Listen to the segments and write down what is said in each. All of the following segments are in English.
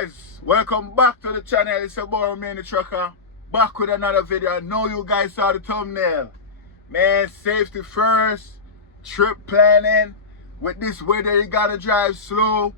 guys, welcome back to the channel. It's your boy Man the Trucker, back with another video. I know you guys saw the thumbnail. Man, safety first, trip planning. With this weather, you gotta drive slow.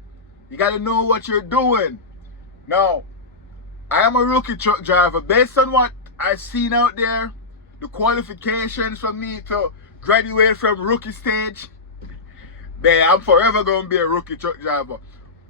You gotta know what you're doing. Now, I am a rookie truck driver. Based on what I've seen out there, the qualifications for me to graduate from rookie stage, man, I'm forever gonna be a rookie truck driver.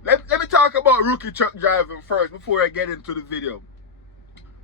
Let me talk about rookie truck driving first before I get into the video.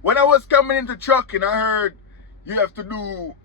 When I was coming into trucking, I heard you have to do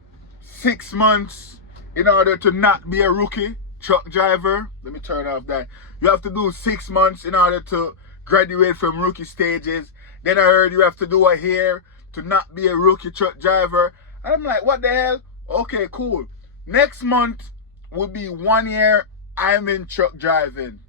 6 months in order to not be a rookie truck driver. Let me turn off that. You have to do 6 months in order to graduate from rookie stages. Then I heard you have to do a year to not be a rookie truck driver. And I'm like, what the hell? Okay, cool. Next month will be 1 year I'm in truck driving.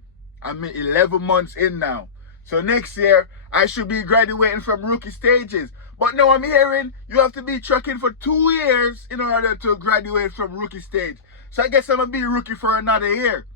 I'm 11 months in now. So next year, I should be graduating from rookie stages. But now I'm hearing you have to be trucking for 2 years in order to graduate from rookie stage. So I guess I'm going to be rookie for another year.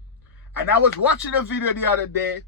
And I was watching a video the other day,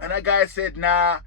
and a guy said, nah,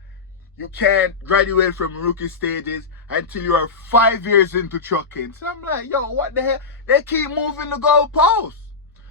you can't graduate from rookie stages until you are 5 years into trucking. So I'm like, yo, what the hell? They keep moving the goalposts.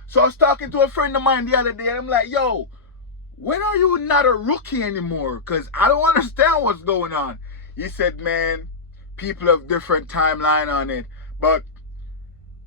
So I was talking to a friend of mine the other day, and I'm like, yo, when are you not a rookie anymore? Because I don't understand what's going on. He said, man, people have different timeline on it. But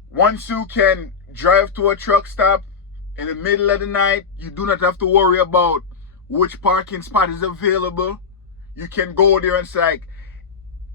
once you can drive to a truck stop in the middle of the night, you do not have to worry about which parking spot is available. You can go there and say, like,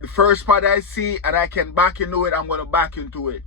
the first spot I see and I can back into it, I'm going to back into it.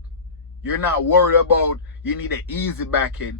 You're not worried about you need an easy back in.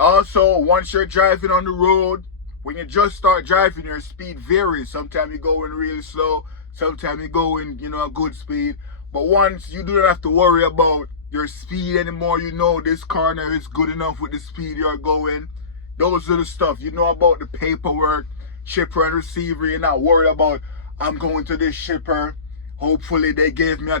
Also, once you're driving on the road, when you just start driving, your speed varies. Sometimes you go in really slow, sometimes you go in, a good speed. But once you do not have to worry about your speed anymore, you know this corner is good enough with the speed you're going. Those are the stuff. You know about the paperwork, shipper and receiver. You're not worried about, I'm going to this shipper. Hopefully they gave me a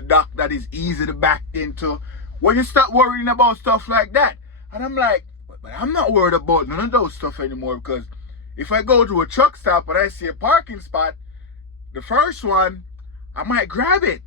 dock that is easy to back into. When you start worrying about stuff like that, and I'm like, but I'm not worried about none of those stuff anymore, because if I go to a truck stop and I see a parking spot, the first one, I might grab it.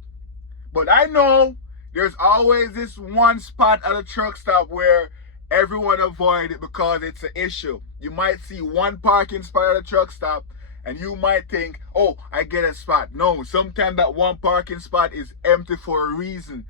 But I know there's always this one spot at a truck stop where everyone avoid it because it's an issue. You might see one parking spot at a truck stop and you might think, oh, I get a spot. No, sometimes that one parking spot is empty for a reason.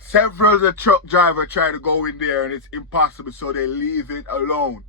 Several of the truck drivers try to go in there and it's impossible, so they leave it alone.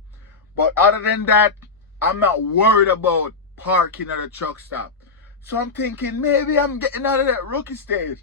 But other than that, I'm not worried about parking at a truck stop. So I'm thinking maybe I'm getting out of that rookie stage.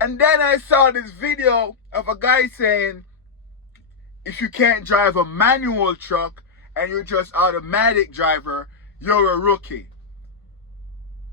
And then I saw this video of a guy saying, if you can't drive a manual truck and you're just automatic driver, you're a rookie.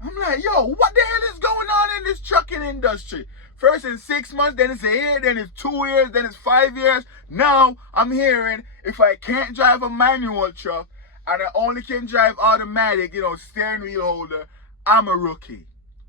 I'm like, yo, what the hell is going on in this trucking industry? First it's 6 months, then it's a year, then it's 2 years, then it's 5 years. Now I'm hearing if I can't drive a manual truck and I only can drive automatic, steering wheel holder, I'm a rookie.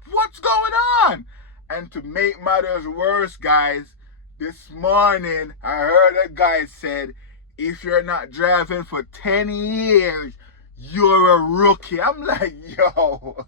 What's going on? And to make matters worse, guys, this morning I heard a guy said, if you're not driving for 10 years, you're a rookie. I'm like, yo.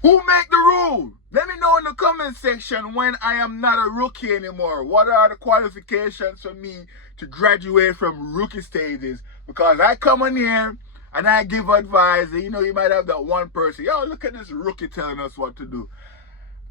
Who make the rule? Let me know in the comment section when I am not a rookie anymore. What are the qualifications for me to graduate from rookie stages? Because I come in here and I give advice. And, you might have that one person, yo, look at this rookie telling us what to do.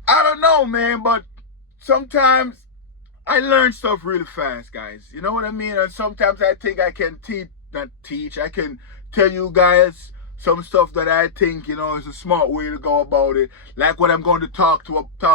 I don't know, man, but sometimes I learn stuff really fast, guys. You know what I mean? And sometimes I think I can I can tell you guys some stuff that I think, is a smart way to go about it. Like what I'm going to talk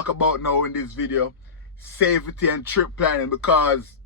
about now in this video. Safety and trip planning, because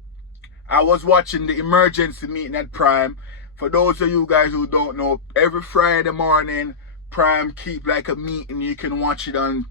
I was watching the emergency meeting at Prime. For those of you guys who don't know, every Friday morning, Prime keep like a meeting. You can watch it on,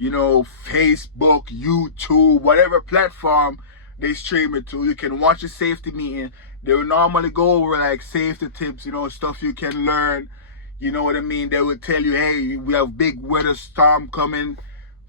Facebook, YouTube, whatever platform they stream it to. You can watch a safety meeting. They will normally go over like safety tips, stuff you can learn. You know what I mean? They would tell you, hey, we have big weather storm coming,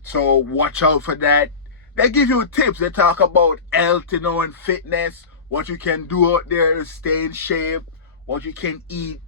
so watch out for that. They give you tips. They talk about health, and fitness, what you can do out there to stay in shape, what you can eat.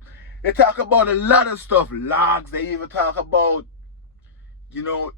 They talk about a lot of stuff, logs. They even talk about,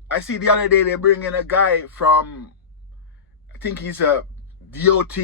I see the other day they bring in a guy from, I think he's a DOT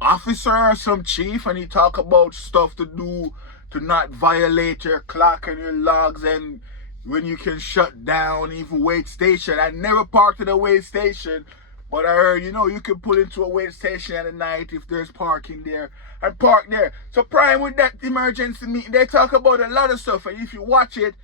officer or some chief, and he talk about stuff to do to not violate your clock and your logs, and when you can shut down even wait station. I never parked at a wait station, but I heard, you can pull into a wait station at night if there's parking there and park there. So Prime, with that emergency meeting, they talk about a lot of stuff, and if you watch it,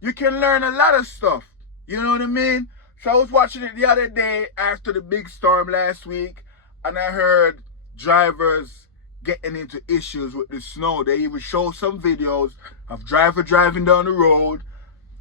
you can learn a lot of stuff. You know what I mean? So I was watching it the other day after the big storm last week, and I heard drivers getting into issues with the snow. They even show some videos of driver driving down the road,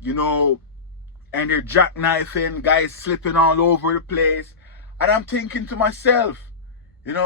and they're jackknifing, guys slipping all over the place. And I'm thinking to myself, even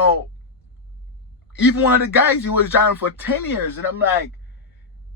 one of the guys, he was driving for 10 years, and I'm like,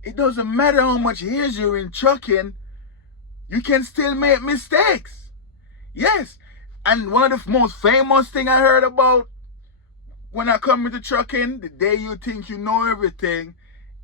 it doesn't matter how much years you're in trucking, you can still make mistakes. Yes. And one of the most famous thing I heard about when I come into trucking, the day you think you know everything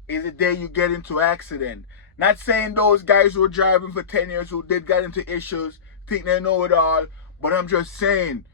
is the day you get into accident. Not saying those guys who were driving for 10 years who did get into issues think they know it all, but I'm just saying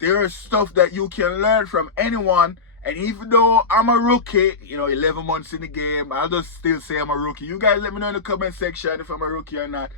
there is stuff that you can learn from anyone. And even though I'm a rookie, 11 months in the game, I'll just still say I'm a rookie. You guys let me know in the comment section if I'm a rookie or not.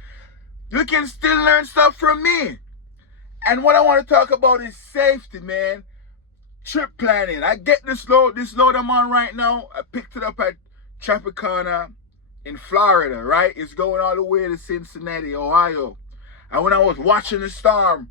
You can still learn stuff from me. And what I want to talk about is safety, man. Trip planning. I get this load I'm on right now. I picked it up at Tropicana in Florida, right? It's going all the way to Cincinnati, Ohio. And when I was watching the storm,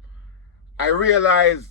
I realized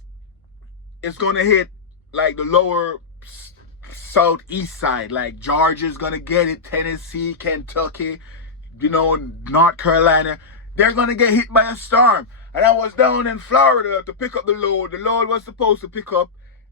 it's going to hit like the lower southeast side. Like Georgia's going to get it, Tennessee, Kentucky, North Carolina. They're going to get hit by a storm. And I was down in Florida to pick up the load. The load was supposed to pick up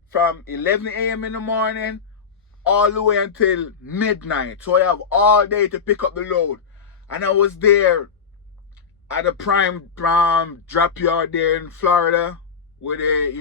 from 11 a.m. in the morning all the way until midnight. So I have all day to pick up the load. And I was there at a Prime drop yard there in Florida where they,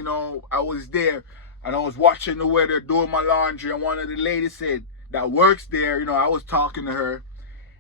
I was there and I was watching the weather, doing my laundry, and one of the ladies said that works there, I was talking to her,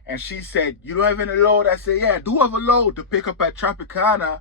and she said, you don't have any load? I said, yeah, I do have a load to pick up at Tropicana,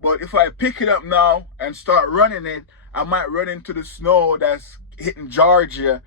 but if I pick it up now and start running it, I might run into the snow that's hitting Georgia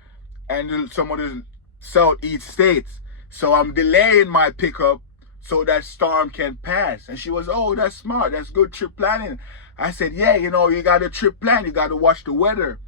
and some of the southeast states. So I'm delaying my pickup so that storm can pass. And she was, oh, that's smart. That's good trip planning. I said, yeah, you got to trip plan. You got to watch the weather.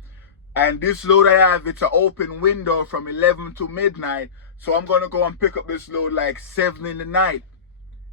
And this load I have, it's an open window from 11 to midnight. So I'm going to go and pick up this load like 7 in the night.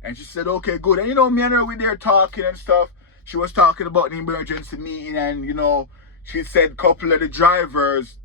And she said, okay, good. And me and her, we there talking and stuff. She was talking about the emergency meeting, and, she said a couple of the drivers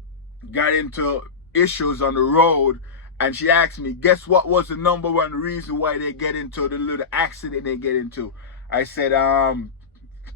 got into issues on the road. And she asked me, guess what was the number one reason why they get into the little accident they get into? I said, on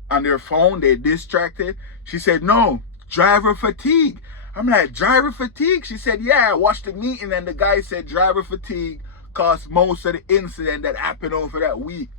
their phone, they're distracted. She said, no, driver fatigue. I'm like, driver fatigue? She said, yeah, I watched the meeting and the guy said driver fatigue caused most of the incident that happened over that week.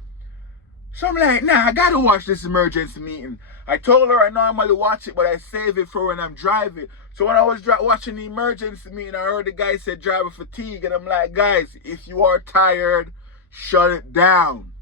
So I'm like, nah, I gotta watch this emergency meeting. I told her I normally watch it, but I save it for when I'm driving. So when I was watching the emergency meeting, I heard the guy said driver fatigue, and I'm like, guys, if you are tired, shut it down.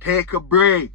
Take a break.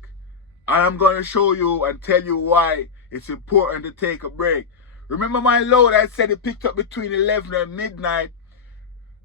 I'm going to show you and tell you why it's important to take a break. Remember my load, I said it picked up between 11 and midnight.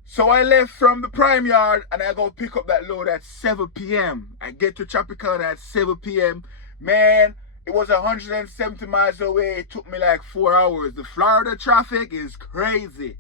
So I left from the Prime yard and I go pick up that load at 7 p.m. I get to Tropicana at 7 p.m. Man, it was 170 miles away. It took me like 4 hours. The Florida traffic is crazy.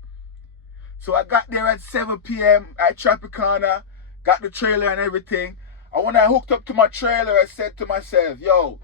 So I got there at 7 p.m. at Tropicana, got the trailer and everything. And when I hooked up to my trailer, I said to myself, yo,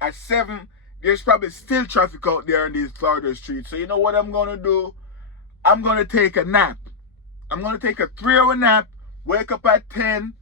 at 7, there's probably still traffic out there in these Florida streets. So you know what I'm going to do? I'm going to take a nap. I'm going to take a 3-hour nap, wake up at 10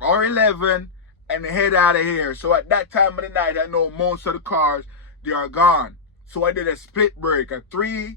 or 11, and head out of here. So at that time of the night, I know most of the cars, they are gone. So I did a split break, a 3-7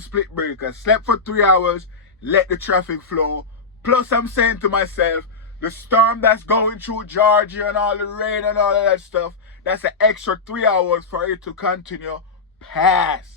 split break. I slept for 3 hours, let the traffic flow. Plus, I'm saying to myself, the storm that's going through Georgia and all the rain and all of that stuff, that's an extra 3 hours for it to continue past.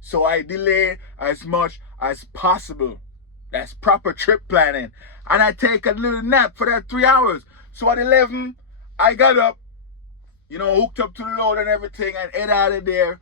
So I delay as much as possible. That's proper trip planning. And I take a little nap for that 3 hours. So at 11, I got up, hooked up to the load and everything, and head out of there.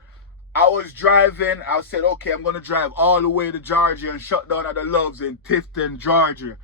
I was driving. I said, okay, I'm going to drive all the way to Georgia and shut down at the Loves in Tifton, Georgia.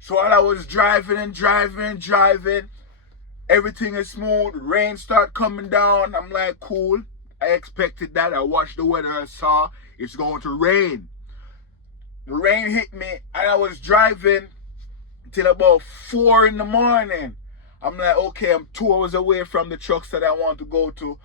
So while I was driving, everything is smooth. Rain start coming down. I'm like, cool. I expected that. I watched the weather. I saw it's going to rain. The rain hit me, and I was driving till about 4 in the morning. I'm like, okay, I'm 2 hours away from the trucks that I want to go to.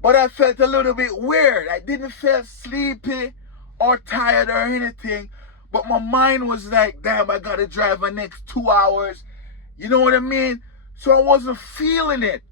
But I felt a little bit weird. I didn't feel sleepy or tired or anything. But my mind was like, damn, I got to drive the next 2 hours. You know what I mean? So I wasn't feeling it.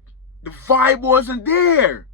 The vibe wasn't there.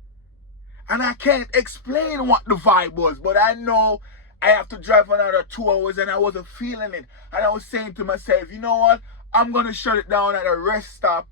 And I can't explain what the vibe was. But I know I have to drive another 2 hours, and I wasn't feeling it. And I was saying to myself, you know what? I'm going to shut it down at a rest stop.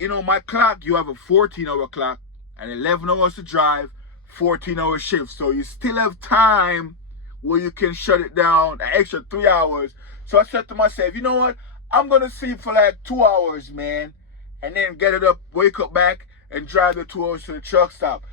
My clock, you have a 14-hour clock and 11 hours to drive, 14-hour shift. So you still have time where you can shut it down an extra 3 hours. So I said to myself, you know what? I'm going to sleep for like 2 hours, man. And then get it up, wake up back, and drive the 2 hours to the truck stop.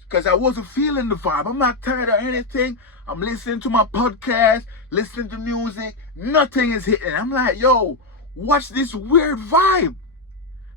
Because I wasn't feeling the vibe. I'm not tired of anything. I'm listening to my podcast, listening to music. Nothing is hitting. I'm like, yo, what's this weird vibe?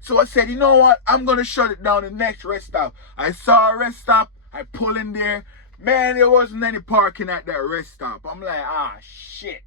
So I said, you know what? I'm going to shut it down the next rest stop. I saw a rest stop. I pull in there. Man, there wasn't any parking at that rest stop. I'm like, shit.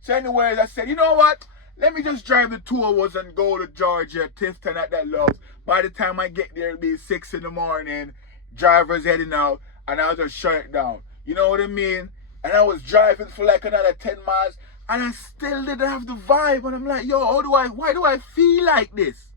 So anyways, I said, you know what? Let me just drive the 2 hours and go to Georgia, Tifton at that Loves. By the time I get there, it'll be 6 in the morning. Driver's heading out, and I'll just shut it down. You know what I mean? And I was driving for like another 10 miles, and I still didn't have the vibe. And I'm like, yo, why do I feel like this?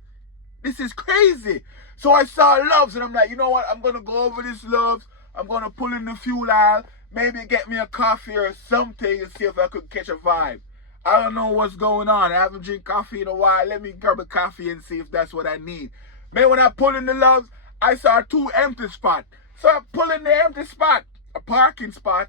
This is crazy. So I saw Loves, and I'm like, you know what? I'm going to go over this Loves. I'm going to pull in the fuel aisle, maybe get me a coffee or something and see if I could catch a vibe. I don't know what's going on. I haven't drank coffee in a while. Let me grab a coffee and see if that's what I need. Man, when I pull in the Loves, I saw 2 empty spots. So I pull in the empty spot, a parking spot,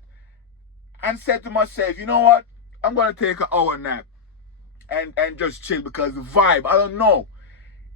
and said to myself, you know what? I'm going to take an hour nap and just chill because the vibe, I don't know.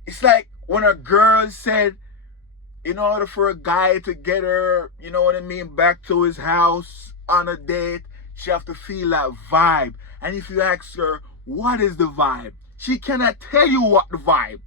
It's like when a girl said, in order for a guy to get her, you know what I mean, back to his house on a date, she have to feel that vibe. And if you ask her, what is the vibe? She cannot tell you what the vibe.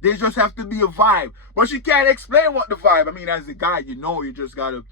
There just have to be a vibe. But she can't explain what the vibe. I mean, as a guy, you just got to,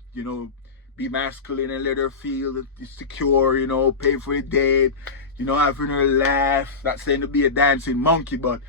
be masculine and let her feel secure, pay for the date, having her laugh. Not saying to be a dancing monkey, but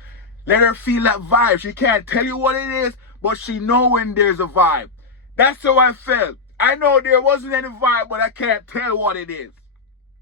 let her feel that vibe. She can't tell you what it is, but she know when there's a vibe. That's how I felt. I know there wasn't any vibe, but I can't tell what it is.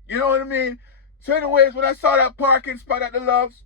You know what I mean? So anyways, when I saw that parking spot at the Loves,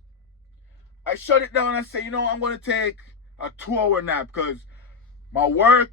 I shut it down and I said, I'm going to take a 2-hour nap because my work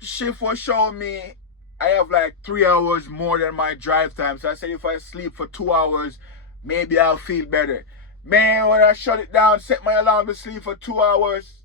shift was showing me I have like 3 hours more than my drive time. So I said if I sleep for 2 hours, maybe I'll feel better. Man, when I shut it down, set my alarm to sleep for 2 hours,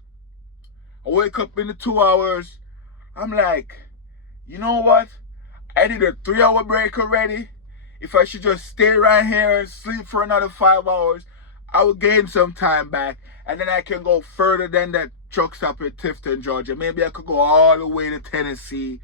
I wake up in the 2 hours, I'm like, you know what? I did a 3-hour break already. If I should just stay right here and sleep for another 5 hours, I will gain some time back, and then I can go further than that truck stop in Tifton, Georgia. Maybe I could go all the way to Tennessee,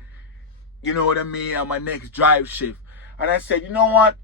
you know what I mean, on my next drive shift. And I said, you know what?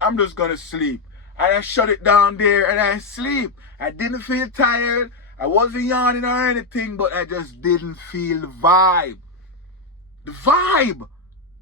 I'm just going to sleep. And I shut it down there and I sleep. I didn't feel tired. I wasn't yawning or anything, but I just didn't feel the vibe. The vibe.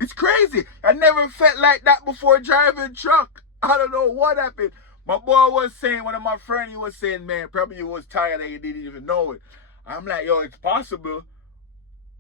It's crazy. I never felt like that before driving truck. I don't know what happened. My boy was saying, one of my friends, he was saying, man, probably you was tired and you didn't even know it. I'm like, yo, it's possible.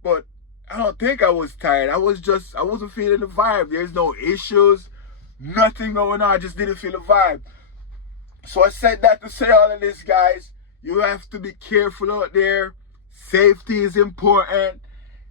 But I don't think I was tired. I wasn't feeling the vibe. There's no issues, nothing going on. I just didn't feel the vibe. So I said that to say all of this, guys. You have to be careful out there. Safety is important.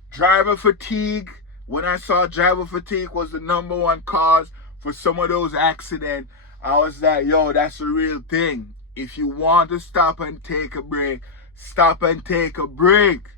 Driver fatigue. When I saw driver fatigue was the #1 cause for some of those accidents, I was like, yo, that's a real thing. If you want to stop and take a break, stop and take a break.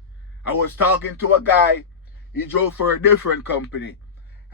I was talking to a guy. He drove for a different company.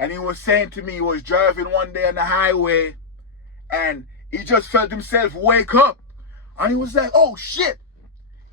And he was saying to me, he was driving one day on the highway and he just felt himself wake up. And he was like, oh shit.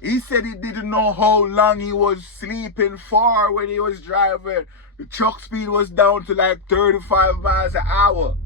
He said he didn't know how long he was sleeping for when he was driving. The truck speed was down to like 35 miles an hour.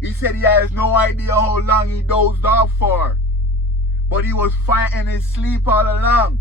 He said he has no idea how long he dozed off for. But he was fighting his sleep all along.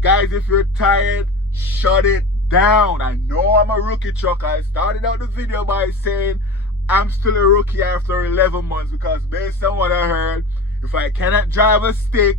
Guys, if you're tired, shut it down. I know I'm a rookie trucker. I started out the video by saying I'm still a rookie after 11 months because based on what I heard, if I cannot drive a stick,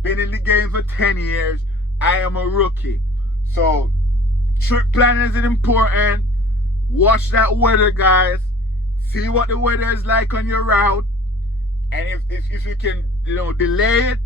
been in the game for 10 years, I am a rookie. So trip planning is important. Watch that weather, guys. See what the weather is like on your route. And if you can, delay it,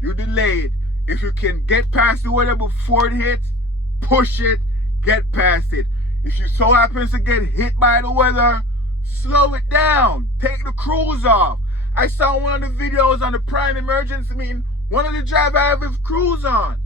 you delay it. If you can get past the weather before it hits, push it, get past it. If you so happens to get hit by the weather, slow it down. Take the cruise off. I saw one of the videos on the Prime Emergency meeting. One of the drivers have his cruise on.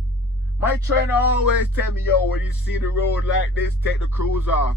My trainer always tell me, yo, when you see the road like this, take the cruise off.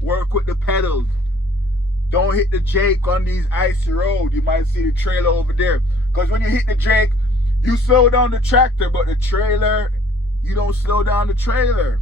Work with the pedals. Don't hit the Jake on these icy roads. You might see the trailer over there. Because when you hit the Jake, you slow down the tractor, but the trailer, you don't slow down the trailer.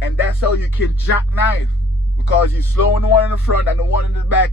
And that's how you can jackknife. Because you're slowing the one in the front and the one in the back,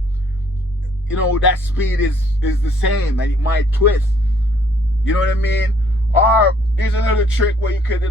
that speed is the same and it might twist. You know what I mean? Or there's a little trick where you could,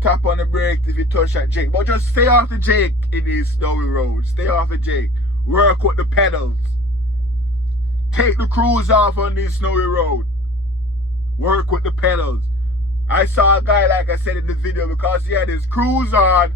tap on the brake if you touch that Jake. But just stay off the Jake in these snowy roads. Stay off the Jake. Work with the pedals. Take the cruise off on these snowy roads. Work with the pedals. I saw a guy, like I said in the video, because he had his cruise on,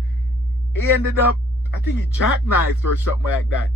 he ended up, I think he jackknifed or something like that.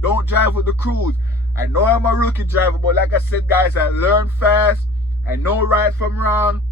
Don't drive with the cruise. I know I'm a rookie driver, but like I said, guys, I learn fast. I know right from wrong.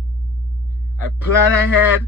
I plan ahead.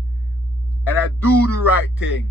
And I do the right thing.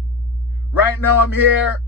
Right now I'm here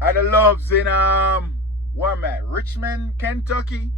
at the Loves in, where I'm at, Richmond, Kentucky.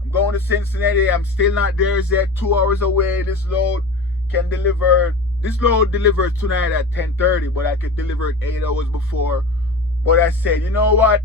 I'm going to Cincinnati. I'm still not there yet. 2 hours away. This load delivers tonight at 10:30, but I could deliver it 8 hours before. But I said, you know what?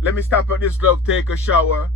Let me stop at this Love, take a shower,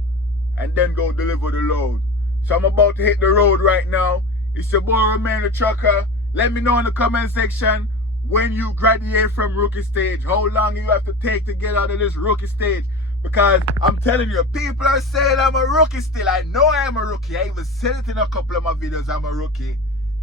and then go deliver the load. So I'm about to hit the road right now. It's your boy, Remain the Trucker. Let me know in the comment section when you graduate from rookie stage. How long you have to take to get out of this rookie stage. Because I'm telling you, people are saying I'm a rookie still. I know I am a rookie. I even said it in a couple of my videos, I'm a rookie.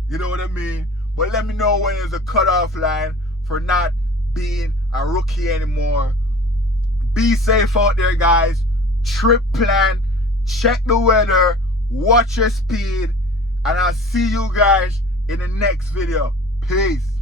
You know what I mean? But let me know when there's a cutoff line for not being a rookie anymore. Be safe out there, guys. Trip plan. Check the weather. Watch your speed. And I'll see you guys in the next video. Peace.